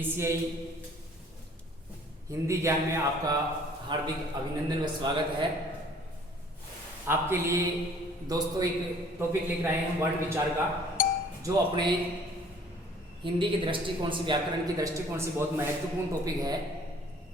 BCI Hindi ज्ञान में आपका हार्दिक अभिनंदन व स्वागत है। आपके लिए दोस्तों एक टॉपिक लेकर आए हैं वर्ण विचार का, जो अपने हिंदी के दृष्टिकोण से, व्याकरण के दृष्टिकोण से बहुत महत्वपूर्ण टॉपिक है।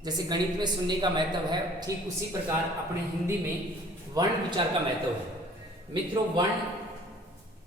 जैसे गणित में शून्य का महत्व है, ठीक उसी प्रकार अपने हिंदी में वर्ण विचार का महत्व है। मित्रों, वर्ण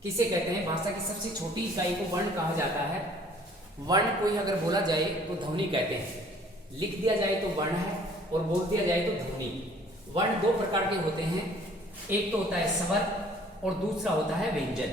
किसे कहते हैं? भाषा की सबसे छोटी इकाई को वर्ण कहा जाता है। वर्ण कोई अगर बोला जाए तो ध्वनि कहते हैं, लिख दिया जाए तो वर्ण है और बोल दिया जाए तो ध्वनि। वर्ण दो प्रकार के होते हैं, एक तो होता है स्वर और दूसरा होता है व्यंजन।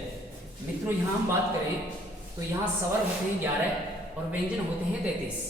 मित्रों, यहाँ हम बात करें तो यहाँ स्वर होते हैं 11 और व्यंजन होते हैं 33।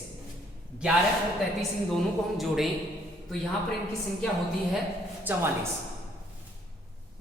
11 और 33 इन दोनों को हम जोड़ें तो यहाँ पर इनकी संख्या होती है 44।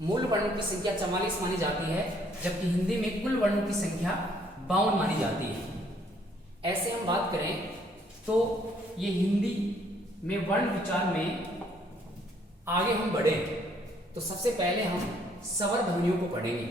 मूल वर्णों की संख्या 44 मानी जाती है, जबकि हिंदी में कुल वर्णों की संख्या 52 मानी जाती है। ऐसे हम बात करें तो ये हिंदी में वर्ण विचार में आगे हम बढ़े तो सबसे पहले हम स्वर ध्वनियों को पढ़ेंगे।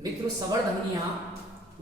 मित्रों, स्वर ध्वनियाँ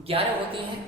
11 होती हैं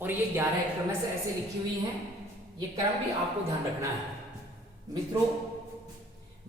और ये 11 क्रमश से ऐसे लिखी हुई हैं। ये क्रम भी आपको ध्यान रखना है। मित्रों,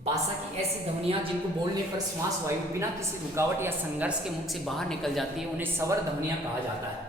भाषा की ऐसी ध्वनियाँ जिनको बोलने पर श्वास वायु बिना किसी रुकावट या संघर्ष के मुख से बाहर निकल जाती है, उन्हें स्वर ध्वनियाँ कहा जाता है।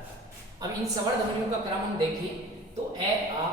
अब इन स्वर ध्वनियों का क्रम हम देखें तो ए आ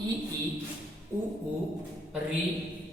ई उ री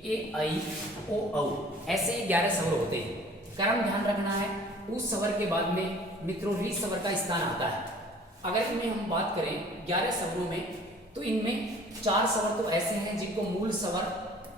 ए आई ओ औ, ऐसे ही 11 स्वर होते हैं। क्रम ध्यान रखना है। उस स्वर के बाद में मित्रों री स्वर का स्थान आता है। अगर इनमें हम बात करें 11 स्वरों में, तो इनमें 4 स्वर तो ऐसे हैं जिनको मूल स्वर,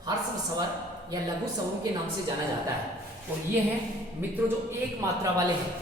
हर्ष स्वर या लघु स्वरों के नाम से जाना जाता है। और ये हैं मित्रों जो एक मात्रा वाले हैं।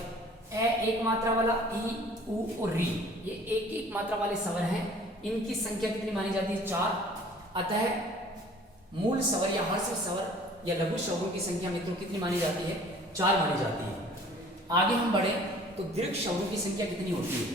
ए एक मात्रा वाला, ई उ और री, ये एक मात्रा वाले स्वर हैं। इनकी संख्या कितनी मानी जाती है? 4। अतः मूल स्वर या हर्ष स्वर या लघु स्वरों की संख्या मित्रों कितनी मानी जाती है? 4 मानी जाती है। आगे हम बढ़े तो दीर्घ स्वरों की संख्या कितनी होती है?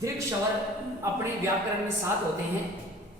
दीर्घ स्वर अपने व्याकरण में 7 होते हैं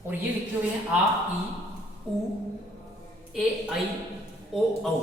और ये लिखे हुए हैं आ ई उ ए आई ओ औ।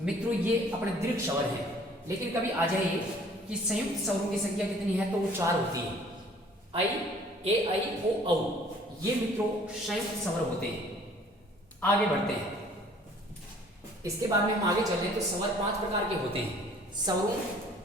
मित्रों, ये अपने दीर्घ स्वर हैं। लेकिन कभी आ जाइए कि संयुक्त स्वरों की संख्या कितनी है, तो वो 4 होती है। आई ए आई ओ औ, ये मित्रों संयुक्त स्वर होते हैं। आगे बढ़ते हैं। इसके बाद में हम आगे चले तो स्वर 5 प्रकार के होते हैं। स्वरों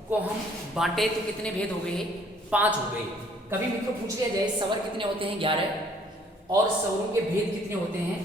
को हम बांटे तो कितने भेद हो गए? 5 हो गए। कभी मित्रों पूछ लिया जाए स्वर कितने होते हैं? 11 और स्वरों के भेद कितने होते हैं?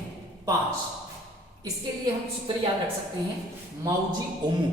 5। इसके लिए हम सूत्र याद रख सकते हैं, माऊजी ओमू।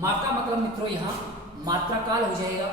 मा का मतलब मित्रों यहाँ मात्रा काल हो जाएगा,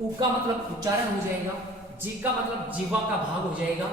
उ का मतलब उच्चारण हो जाएगा, जी का मतलब जीवा का भाग हो जाएगा,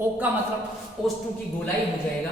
ओ का मतलब ओष्ठों की गोलाई हो जाएगा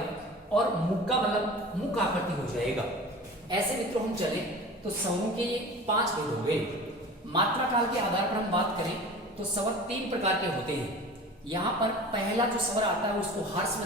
और मुख का मतलब मुख आकृति हो जाएगा। ऐसे मित्रों हम चलें तो स्वरों के ये 5 भेद हो गए। मात्रा काल के आधार पर हम बात करें तो स्वर 3 प्रकार के होते हैं। यहाँ पर पहला जो स्वर आता है उसको हर्ष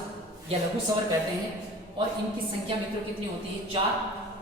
या लघु स्वर कहते हैं और इनकी संख्या मित्रों कितनी होती है? 4।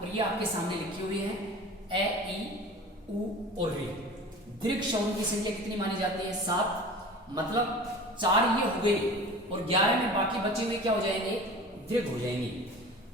और ये आपके सामने लिखी हुई है, ए ई उ और री। दीर्घ स्वरों की संख्या कितनी मानी जाती है? 7। मतलब 4 ये हो गई और 11 में बाकी बचे हुए क्या हो जाएंगे? दीर्घ हो जाएंगे।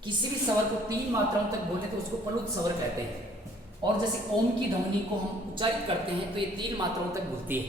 किसी भी स्वर को 3 मात्राओं तक बोले तो उसको प्लुत स्वर कहते हैं। और जैसे ओम की ध्वनि को हम उच्चारित करते हैं तो ये 3 मात्राओं तक बोलती है,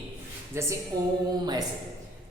जैसे ओम, ऐसे।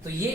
तो ये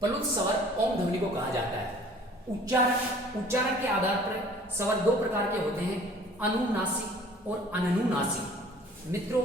प्लुत स्वर ओम ध्वनि को कहा जाता है। उच्चारण के आधार पर स्वर 2 प्रकार के होते हैं, अनुनासिक और अननुनासिक। मित्रों,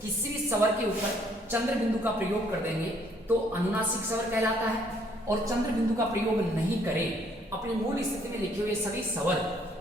किसी भी स्वर के ऊपर चंद्र बिंदु का प्रयोग कर देंगे तो अनुनासिक स्वर कहलाता है, और चंद्र बिंदु का प्रयोग नहीं करें, अपनी मूल स्थिति में लिखे हुए सभी स्वर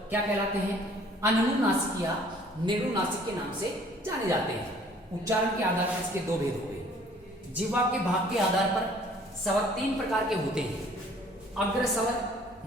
क्या कहलाते हैं? अननुनासिक या निरुनासिक के नाम से जाने जाते हैं। उच्चारण के आधार पर इसके 2 भेद हो गए। जिह्वा के भाग के आधार पर स्वर 3 प्रकार के होते हैं, अग्र स्वर,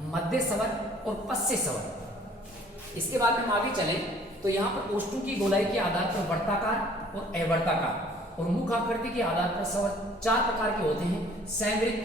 मध्य स्वर और पश्य स्वर। इसके बाद में हम आगे चलें तो यहाँ पर ओष्ठों की गोलाई के आधार पर वर्ताकार और अवर्ताकार और मुख आकृति के आधार पर स्वर 4 प्रकार के होते हैं, संवृत,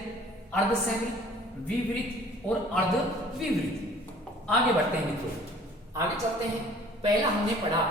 अर्धसंवृत, विवृत और अर्धविवृत। आगे बढ़ते हैं मित्रों, आगे चलते हैं। पहला हमने पढ़ा,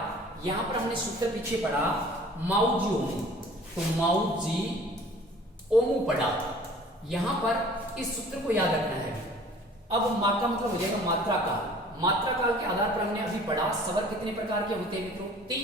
यहाँ पर हमने सूत्र पीछे पढ़ा माऊजी ओमू, तो माऊजी ओमू पढ़ा। यहाँ पर इस सूत्र को याद रखना है। अब मा का मतलब हो जाएगा मात्रा काल। मात्रा काल के आधार पर हमने अभी पढ़ा स्वर कितने प्रकार के होते हैं मित्रों? 3।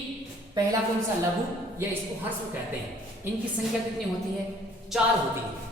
पहला कौन सा? लघु, या इसको हर्ष कहते हैं। इनकी संख्या कितनी होती है? 4 होती है।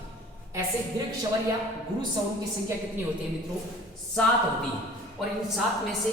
ऐसे दीर्घ स्वर या गुरु स्वरों की संख्या कितनी होती है मित्रों? 7 होती है। और इन 7 में से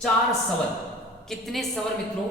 4 स्वर, कितने स्वर मित्रों?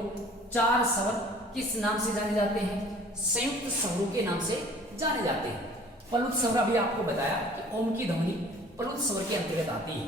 4 स्वर किस नाम से जाने जाते हैं? संयुक्त स्वरों के नाम से जाने जाते हैं। प्लुत स्वर अभी आपको बताया कि ओम की ध्वनि प्लुत स्वर के अंतर्गत आती है।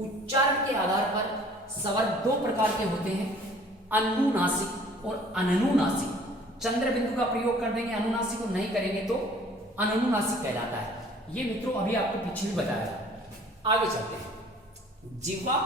उच्चारण के आधार पर स्वर 2 प्रकार के होते हैं, अनुनासिक और अननुनासिक। चंद्र बिंदु का प्रयोग कर देंगे अनुनासिक, और नहीं करेंगे तो अननुनासिक कहलाता है। ये मित्रों अभी आपको पीछे भी बताया था। आगे चलते हैं। जिह्वा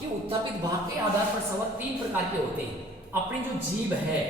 के उत्थापित भाग के आधार पर स्वर 3 प्रकार के होते हैं। अपनी जो जीभ है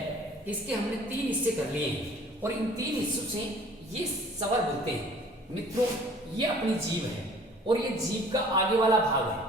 इसके हमने 3 हिस्से कर लिए हैं, और इन 3 हिस्सों से ये स्वर बोलते हैं। मित्रों ये अपनी जीभ है, और ये जीभ का आगे वाला भाग है।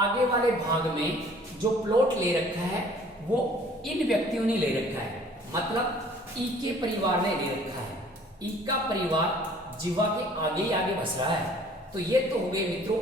आगे वाले भाग में जो प्लॉट ले रखा है वो इन व्यक्तियों ने ले रखा है, मतलब ई के परिवार ने ले रखा है। ई का परिवार जिह्वा के आगे ही आगे बस रहा है। तो ये तो हो गए मित्रों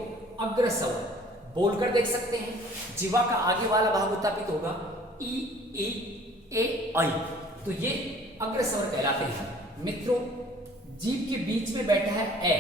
अग्र स्वर। बोलकर देख सकते हैं, जिह्वा का आगे वाला भाग उत्थापित होगा ई ए आई, तो ये अग्र स्वर कहलाते हैं। मित्रों जीभ के बीच में बैठा है ए,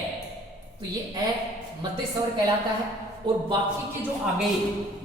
तो ये ए मध्य स्वर कहलाता है, और बाकी के जो आगे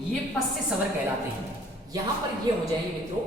ये पश्च स्वर कहलाते हैं। यहां पर ये हो जाएंगे मित्रों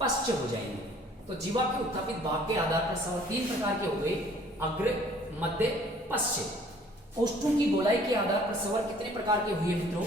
पश्च हो जाएंगे। तो जिह्वा के उत्थापित भाग के आधार पर स्वर 3 प्रकार के हो गए, अग्र, मध्य, पश्च। ओष्ठों की गोलाई के आधार पर स्वर कितने प्रकार के हुए मित्रों?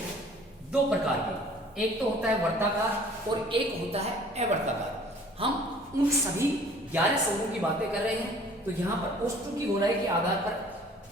2 प्रकार के। एक तो होता है वर्ताकार और एक होता है अवर्ताकार। हम उन सभी 11 स्वरों की बातें कर रहे हैं। तो यहाँ पर ओष्ठों की गोलाई के आधार पर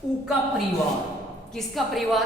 ऊ का परिवार, किसका परिवार?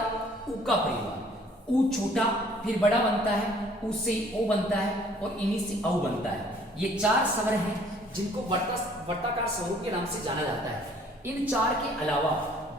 ऊ का परिवार। ऊ छोटा फिर बड़ा बनता है, ऊ से ओ बनता है, और इन्हीं से औ बनता है। ये 4 स्वर हैं जिनको वर्ताकार स्वरों के नाम से जाना जाता है। इन 4 के अलावा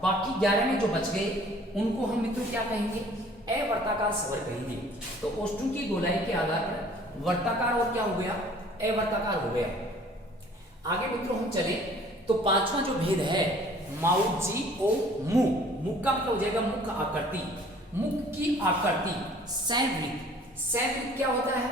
बाकी 11 में जो बच गए उनको हम मित्रों क्या कहेंगे? अवर्ताकार स्वर कहेंगे। तो ओष्ठों की गोलाई के आधार पर वर्ताकार और क्या हो गया? अवर्ताकार हो गया। आगे मित्रों हम चले तो 5वां जो भेद है माउ जी ओ मुंह। मुख का मतलब हो जाएगा मुख आकृति। मुख की आकृति संवृत्त। संवृत्त क्या होता है?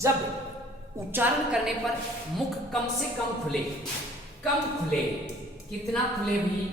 जब उच्चारण करने पर मुख कम से कम खुले, कम खुले, कितना खुले भी?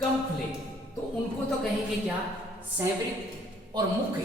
कम खुले, तो उनको तो कहेंगे क्या? संवृत्त। और मुख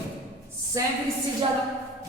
संवृत्त से ज्यादा,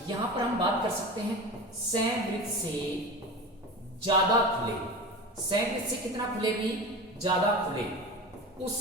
यहां पर हम बात कर सकते हैं संवृत्त से ज्यादा खुले। संवृत्त से कितना खुले भी? ज्यादा खुले। उस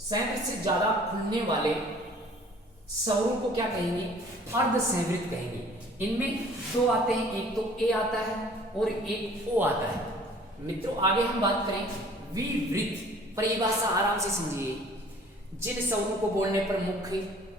संवृत्त से ज्यादा खुलने वाले स्वरों को क्या कहेंगे? अर्ध संवृत्त कहेंगे। इनमें 2 आते हैं, एक तो ए आता है और एक ओ आता है। मित्रों आगे हम बात करें विवृत्त। परिभाषा आराम से समझिए। जिन स्वरों को बोलने पर मुख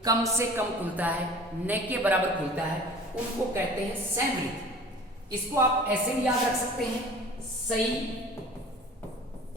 कम से कम खुलता है, न के बराबर खुलता है, उनको कहते हैं संवृत्त। इसको आप ऐसे भी याद रख सकते हैं, सही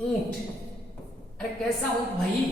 ऊंट। अरे कैसा ऊंट भाई?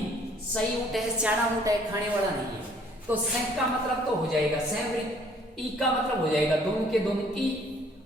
सही ऊंट है, सियाना ऊंट है, खाने वाला नहीं है। तो स का मतलब तो हो जाएगा संवृत्त, ई का मतलब हो जाएगा दोनों के दोनों ई,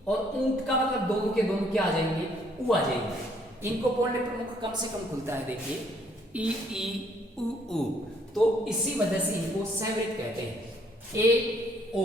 और ऊंट का मतलब दोनों के दोनों क्या आ जाएंगे? ऊ आ जाएंगे। इनको बोलने पर मुख कम से कम खुलता है, देखिए ई ऊ ऊ, तो इसी वजह से इनको संवृत्त कहते हैं। ए ओ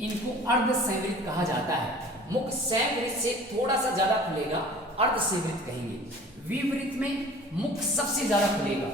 इनको अर्ध संवृत्त कहा जाता है। मुख संवृत्त से थोड़ा सा ज्यादा खुलेगा, अर्ध संवृत्त कहेंगे। विवृत्त में मुख सबसे ज्यादा खुलेगा।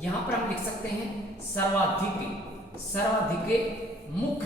यहां पर हम लिख सकते हैं सर्वाधिक। सर्वाधिक मुख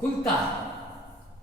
खुलता है,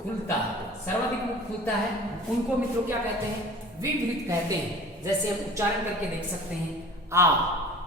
खुलता है, सर्वाधिक मुख खुलता है, उनको मित्रों क्या कहते हैं? विवृत्त कहते हैं। जैसे हम उच्चारण करके देख सकते हैं आ,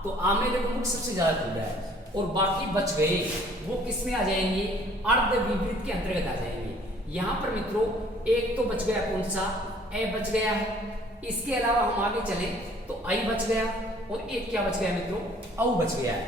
तो आ में देखो मुख सबसे ज्यादा खुल रहा है, और बाकी बच गए वो किस में आ जाएंगे? अर्ध विवृत्त के अंतर्गत आ जाएंगे। यहां पर मित्रों एक तो बच गया, कौन सा? ए बच गया है। इसके अलावा हम आगे चले तो आई बच गया, और एक क्या बच गया मित्रों? औ बच गया है।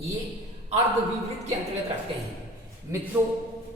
ये अर्ध विवृत्त के अंतर्गत रखते हैं। मित्रों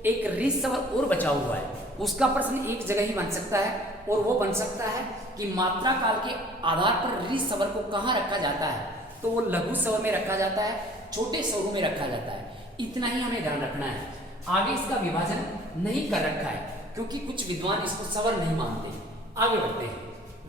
एक रि स्वर और बचा हुआ है, उसका प्रश्न एक जगह ही बन सकता है, और वो बन सकता है कि मात्रा काल के आधार पर रि स्वर को कहाँ रखा जाता है? तो वो लघु स्वर में रखा जाता है, छोटे स्वरों में रखा जाता है। इतना ही हमें ध्यान रखना है। आगे इसका विभाजन नहीं कर रखा है, क्योंकि कुछ विद्वान इसको स्वर नहीं मानते। आगे बढ़ते हैं,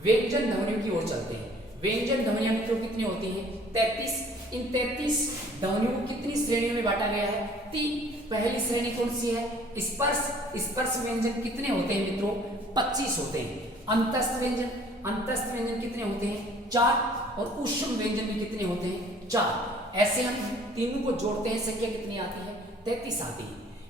व्यंजन ध्वनियों की ओर चलते हैं। व्यंजन ध्वनियां मित्रों कितनी होती हैं? 33। इन 33 ध्वनियों को कितनी श्रेणियों में बांटा गया है? 3। पहली श्रेणी कौन सी है? स्पर्श। स्पर्श व्यंजन कितने होते हैं मित्रों? 25 होते हैं। अंतस्थ व्यंजन, अंतस्थ व्यंजन कितने होते हैं? 4। और ऊष्म व्यंजन भी कितने होते हैं? 4। ऐसे हम तीनों को जोड़ते हैं, संख्या कितनी आती है? 33 आती है।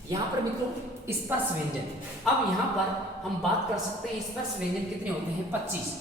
यहाँ पर मित्रों स्पर्श व्यंजन, अब यहाँ पर हम बात कर सकते हैं स्पर्श व्यंजन कितने होते हैं? 25।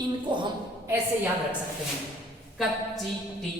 इनको हम ऐसे याद रख सकते हैं, कच्ची टी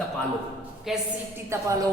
तपालो, कैसी टी तपालो?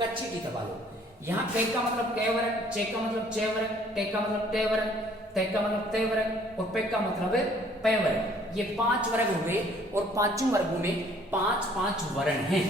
कच्ची टी तपालो। यहाँ कै का मतलब कै वर्ग, चे का मतलब चे वर्ग, टे का मतलब टे वर्ग, ते का मतलब ते वर्ग और पे का मतलब है पे वर्ग। ये 5 वर्ग हो गए और पांचों वर्गों में 5-5 वर्ण हैं।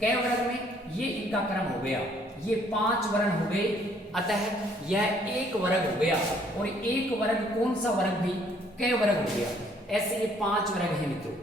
कै वर्ग में ये इनका क्रम हो गया, ये 5 वर्ण हो गए, अतः यह एक वर्ग हो गया और एक वर्ग कौन सा वर्ग भी? कै वर्ग हो गया। ऐसे ये 5 वर्ग हैं मित्रों।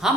हम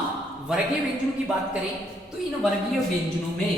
वर्गीय व्यंजनों की बात करें तो इन वर्गीय व्यंजनों में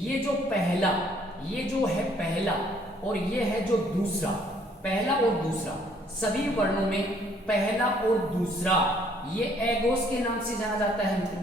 ये जो पहला, ये जो है पहला और ये है जो दूसरा, पहला और दूसरा, सभी वर्णों में पहला और दूसरा ये एघोष के नाम से जाना जाता है मित्रों।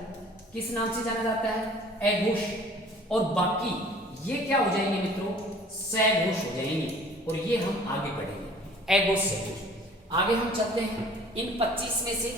किस नाम से जाना जाता है? एघोष। और बाकी ये क्या हो जाएंगे मित्रों? सैघोष हो जाएंगे और ये हम आगे पढ़ेंगे, एघोष सैघोष। आगे हम चलते हैं। इन 25 में से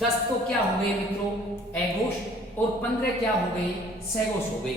10 तो क्या हो गए मित्रों? एघोष और 15 क्या हो गए? सैघोष हो गए।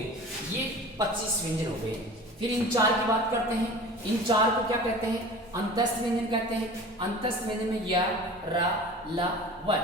ये 25 व्यंजन हो गए। फिर इन 4 की बात करते हैं। इन 4 को क्या कहते हैं? अंतस्थ व्यंजन कहते हैं। अंतस्थ व्यंजन में या, रा, ला, व,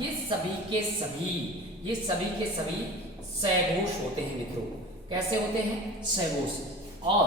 ये सभी के सभी सैघोष होते हैं मित्रों। कैसे होते हैं? सैघोष। और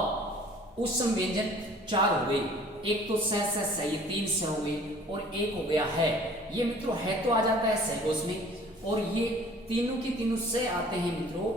ऊष्म व्यंजन 4 हो गए, एक तो स ये 3 स्वर हो गए और एक हो गया है। ये मित्रों है तो आ जाता है सैघोष में और ये तीनों की तीनों से आते हैं मित्रों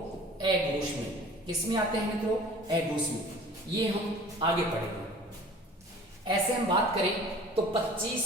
एघोष में। किसमें आते हैं मित्रों? एघोष में। ये हम आगे पढ़ेंगे। ऐसे हम बात करें तो 25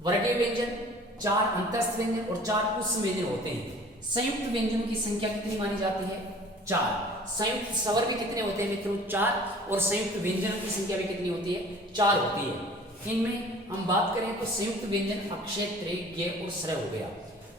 वर्गीय व्यंजन, 4 अंतस्थ व्यंजन और 4 ऊष्म व्यंजन होते हैं। संयुक्त व्यंजनों की संख्या कितनी मानी जाती है? 4। संयुक्त स्वर भी कितने होते हैं मित्रों? 4। और संयुक्त व्यंजनों की संख्या भी कितनी होती है? 4 होती है। इनमें हम बात करें तो संयुक्त व्यंजन अक्षय, त्रे, ज्ञ और श्रय हो गया।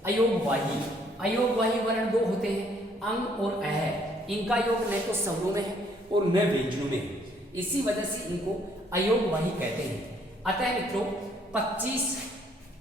अयोगवाही, अयोगवाही वर्ण 2 होते हैं, अंग और अह। इनका योग न तो स्वरों में है और न व्यंजनों में है, इसी वजह से इनको अयोगवाही कहते हैं। अतः मित्रों 25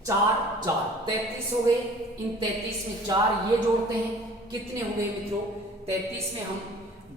4 4 33 हो गए। इन 33 में 4 ये जोड़ते हैं, कितने हो गए मित्रों? 33 में हम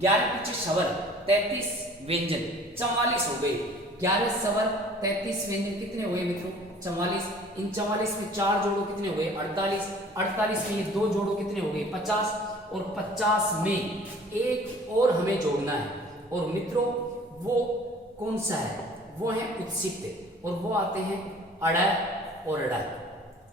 11 पीछे स्वर 33 व्यंजन 44 हो गए। 11 स्वर 33 व्यंजन कितने हो गए मित्रों? 44। इन 44 में 4 जोड़ो कितने हो गए? 48। 48 में ये 2 जोड़ो कितने हो गए? 50। और 50 में एक और हमें जोड़ना है और मित्रों वो कौन सा है? वो है उत्सिक्त और वो आते हैं अड़ और अड़ा।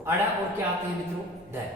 अड़ा और क्या आते हैं मित्रों? ध।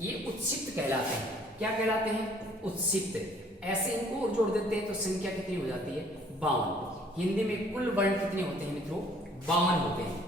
ये उत्सिक्त कहलाते हैं। क्या कहलाते हैं? उत्सिक्त। ऐसे इनको और जोड़ देते हैं तो संख्या कितनी हो जाती है? 52। हिंदी में कुल वर्ण कितने होते हैं मित्रों? 52 होते हैं।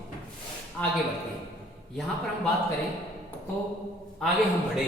आगे बढ़ते हैं। यहाँ पर हम बात करें तो आगे हम बढ़े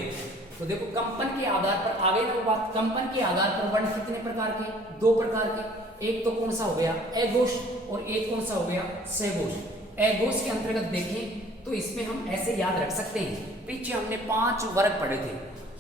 तो देखो कंपन के आधार पर, आगे जो बात, कंपन के आधार पर वर्ण कितने प्रकार के? 2 प्रकार के। एक तो कौन सा हो गया? एघोष और एक कौन सा हो गया? सैघोष। एघोष के अंतर्गत देखें तो इसमें हम ऐसे याद रख सकते हैं, पीछे हमने 5 वर्ग पढ़े थे,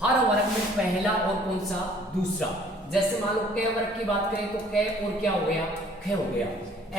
हर वर्ग में पहला और कौन सा? दूसरा। जैसे मान लो कै वर्ग की बात करें तो कै और क्या हो गया? ख हो गया।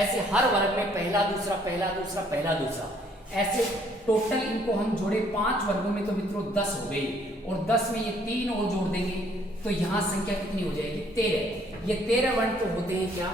ऐसे हर वर्ग में पहला दूसरा पहला दूसरा पहला दूसरा, ऐसे टोटल इनको हम जोड़े 5 वर्गों में तो मित्रों 10 हो गई और 10 में ये 3 और जोड़ देंगे तो यहाँ संख्या कितनी हो जाएगी? 13। ये 13 वर्ण तो होते हैं क्या?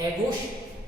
एघोष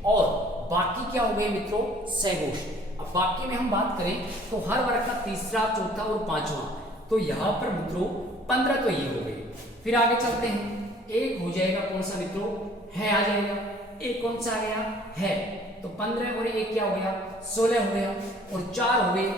और बाकी क्या हो गए मित्रों? सैघोष। अब बाकी में हम बात करें तो हर वर्ग का तीसरा, चौथा और 5वां, तो यहाँ पर मित्रों 15 तो ये हो गए। फिर आगे चलते हैं, एक हो जाएगा कौन सा मित्रों? है आ जाएगा। एक कौन सा आ गया? है। तो 15 और 1 क्या हो गया? 16 हो गया। और 4 हो गए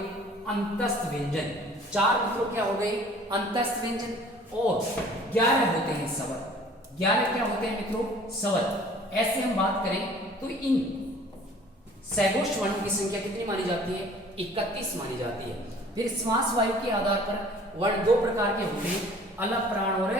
अंतस्थ व्यंजन। 4 मित्रों क्या हो गए? अंतस्थ व्यंजन। और 11 होते हैं स्वर। 11 क्या होते हैं मित्रों? स्वर। ऐसे हम बात करें तो इन सैघोष वर्णों की संख्या कितनी मानी जाती है? 31 मानी जाती है। फिर श्वास वायु के आधार पर वर्ण 2 प्रकार के होते हैं, अलग प्राण और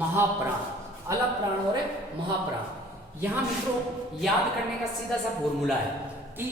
महाप्राण। अलग प्राण और महाप्राण। यहाँ मित्रों याद करने का सीधा सा फॉर्मूला है कि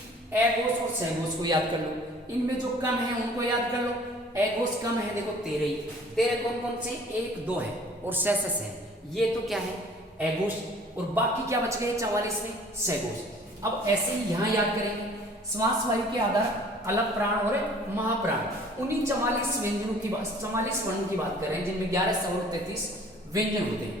एघोष और सैघोष को याद कर लो, इनमें जो कम है उनको याद कर लो। एघोष कम है देखो 13 ही। 13 कौन कौन से? 1 2 है और सैसस है, ये तो क्या है? एघोष। और बाकी क्या बच गए? 44 में सैघोष। अब ऐसे ही यहाँ याद करेंगे, श्वास वायु के आधार अलग प्राण और महाप्राण। उन्हीं 44 व्यंजनों की 44 वर्णों की बात कर रहे हैं जिनमें 11 स्वर और 33 व्यंजन होते हैं।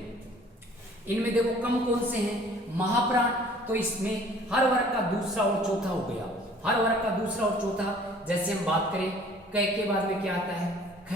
इनमें देखो कम कौन से हैं, महाप्राण, तो इसमें हर वर्ग का दूसरा और चौथा हो गया, हर वर्ग का दूसरा और चौथा। जैसे हम बात करें क के बाद में क्या आता है, ख,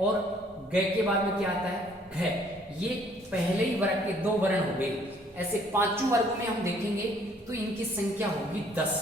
और ग के बाद में क्या आता है, ख। ये पहले ही वर्ग के 2 वर्ण हो गए। ऐसे पांचों वर्गों में हम देखेंगे तो इनकी संख्या होगी 10।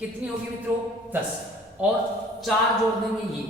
कितनी होगी मित्रों, 10, और 4 जोड़ देंगे ये।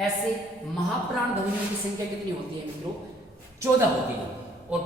ऐसे महाप्राण ध्वनियों की संख्या कितनी होती है मित्रों, 14 होती है। और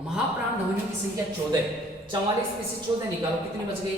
महाप्राण ध्वनियों की संख्या 14, 44 में से 14 निकालो, कितने बच गए,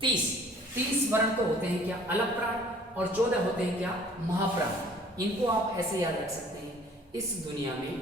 30 वर्ण तो होते हैं क्या, अलग प्राण, और 14 होते हैं क्या, महाप्राण। इनको आप ऐसे याद रख सकते हैं, इस दुनिया में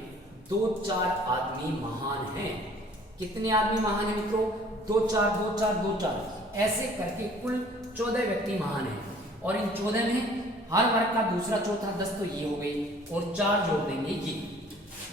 2-4 आदमी महान हैं। कितने आदमी महान हैं मित्रों, 2-4 ऐसे करके कुल 14 व्यक्ति महान हैं। और इन 14 में हर वर्ग का दूसरा चौथा 10 तो ये हो गई, और 4 जोड़ देंगे ये,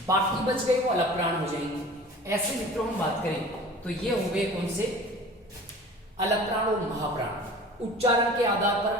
बाकी बच गए वो अलग प्राण हो जाएंगे। ऐसे मित्रों हम बात करें तो ये हो गए कौन से, अलग प्राण और महाप्राण। उच्चारण के आधार पर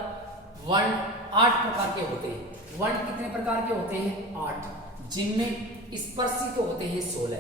वर्ण 8 प्रकार के होते हैं। वर्ण कितने प्रकार के होते हैं, 8, जिनमें स्पर्शी तो होते हैं 16।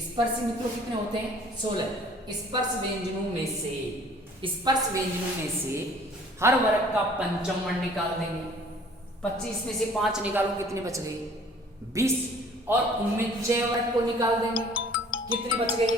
स्पर्श मित्रों कितने होते हैं, 16। स्पर्श व्यंजनों में से हर वर्ग का पंचम वर्ण निकाल देंगे। 25 में से 5 निकालो, कितने बच गए, 20, और उनमें 6 वर्ग को निकाल देंगे, कितने बच गए,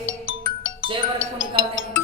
6 वर्ग को निकाल देंगे।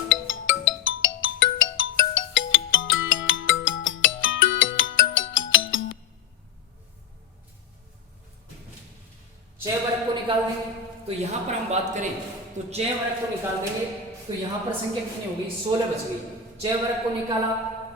वर्ग को निकाल देंगे। तो यहां पर हम बात करें तो 6 वर्ग को निकाल देंगे, तो यहां पर संख्या कितनी हो गई, 16 बच गई। 6 वर्ग को निकाला,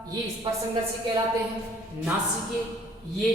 ये स्पर्श संघर्षी कहलाते हैं। नासिके, ये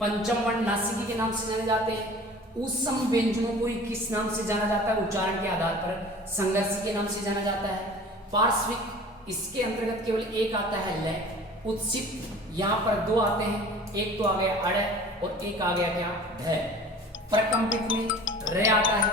पंचम वर्ण नासिकी के नाम से जाने जाते हैं। ऊष्म व्यंजनों को किस नाम से जाना जाता है, उच्चारण के आधार पर संघर्षी के नाम से जाना जाता है। पार्श्विक, इसके अंतर्गत केवल एक आता है लय। उत्सित, यहाँ पर 2 आते हैं, एक तो आ गया अड़ और एक आ गया क्या, ढ। प्रकंपित में रे आता है,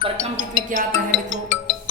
प्रकंपित में क्या आता है मित्रों,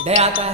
ढ आता है।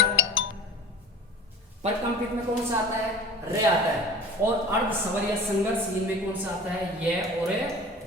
प्रकंपित में कौन सा आता है, रे आता है। और अर्ध स्वर या संघर्षहीन में कौन सा आता है, ये और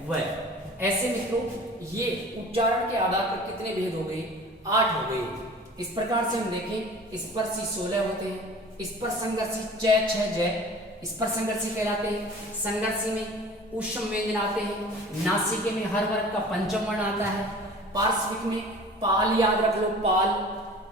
व। ऐसे मित्रों ये उच्चारण के आधार पर कितने भेद हो गए, 8 हो गए। इस प्रकार से हम देखें, स्पर्शी 16 होते हैं, स्पर्श संघर्षी 6 जय स्पर्श संघर्षी कहलाते हैं। संघर्षी में ऊष्म व्यंजन आते हैं। नासिके में हर वर्ग का पंचम वर्ण आता है। पार्श्विक में पाल याद रख लो, पाल।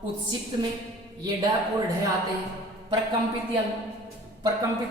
उत्सिप्त में ये ड और ढ आते हैं। प्रकंपित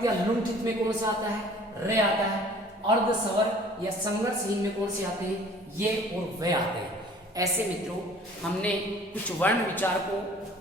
या लुंठित में कौन सा आता है, रे आता है। अर्ध स्वर या संघर्षहीन में कौन से आते हैं, ये और वे आते हैं। ऐसे मित्रों हमने कुछ वर्ण विचार को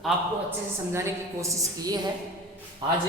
आपको अच्छे से समझाने की कोशिश की है। आज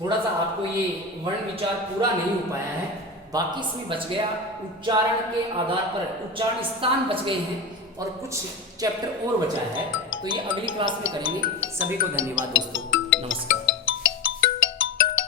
थोड़ा सा आपको ये वर्ण विचार पूरा नहीं हो पाया है, बाकी इसमें बच गया उच्चारण के आधार पर उच्चारण स्थान बच गए हैं और कुछ चैप्टर और बचा है, तो ये अगली क्लास में करेंगे। सभी को धन्यवाद दोस्तों, नमस्कार।